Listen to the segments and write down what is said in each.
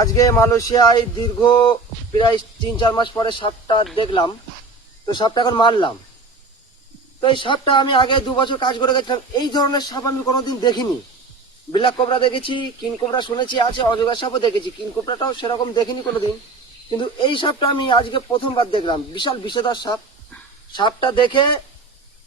আজকে মালয়েশিয়ায় দীর্ঘ প্রায় 3-4 মাস পরে সাপটা দেখলাম। তো সাপটা এখন মারলাম। তো এই সাপটা আমি আগে 2 বছর কাজ করে গেছিলাম, এই ধরনের সাপ আমি কোনোদিন দেখিনি। ব্ল্যাক কোবরা দেখেছি, কিং কোবরা শুনেছি আছে, অজগর সাপও দেখেছি, কিং কোবরাটাও সেরকম দেখিনি কোনোদিন। কিন্তু এই সাপটা আমি আজকে প্রথমবার দেখলাম। বিশাল বিষধর সাপ। সাপটা দেখে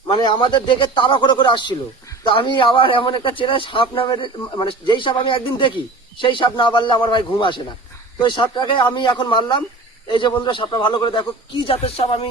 মানে আমাদের দেখে তাড়া করে করে আসছিল। তো আমি আবার এমন একটা ছেলে সাপ না মেরে, মানে যেই সাপ আমি একদিন দেখি সেই সাপ না মারলে আমার ভাই ঘুম আসে না। তো এই সাপটাকে আমি এখন মারলাম। এই যে বন্ধুরা, সাপটা ভালো করে দেখো, কি জাতের সাপ আমি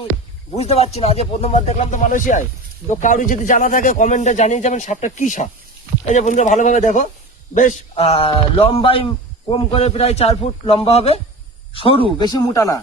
বুঝতে পারছি না, আজকে প্রথমবার দেখলাম তো মালয়েশিয়ায়। তো কাউরি যদি জানা থাকে কমেন্টে জানিয়ে যাবেন সাপটা কি সাপ। এই যে বন্ধুরা ভালোভাবে দেখো, বেশ লম্বাই কম করে প্রায় 4 ফুট লম্বা হবে, সরু, বেশি মোটা না,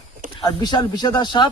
আর বিশাল বিষধর সাপ।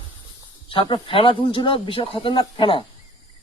সাপটা ফেনা তুলছিল, বিশাল খতরনাক ফেনা।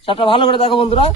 সাপটা ভালো করে দেখো বন্ধুরা।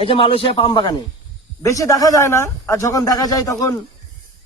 এই যে মালয়েশিয়া পাম বাগানে বেশি দেখা যায় না, আর যখন দেখা যায় তখন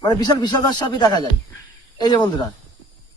মানে বিশাল বিষধর সাপই দেখা যায়। এই যে বন্ধুরা,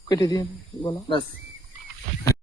কেটে দিয়ে বলো। ব্যাস।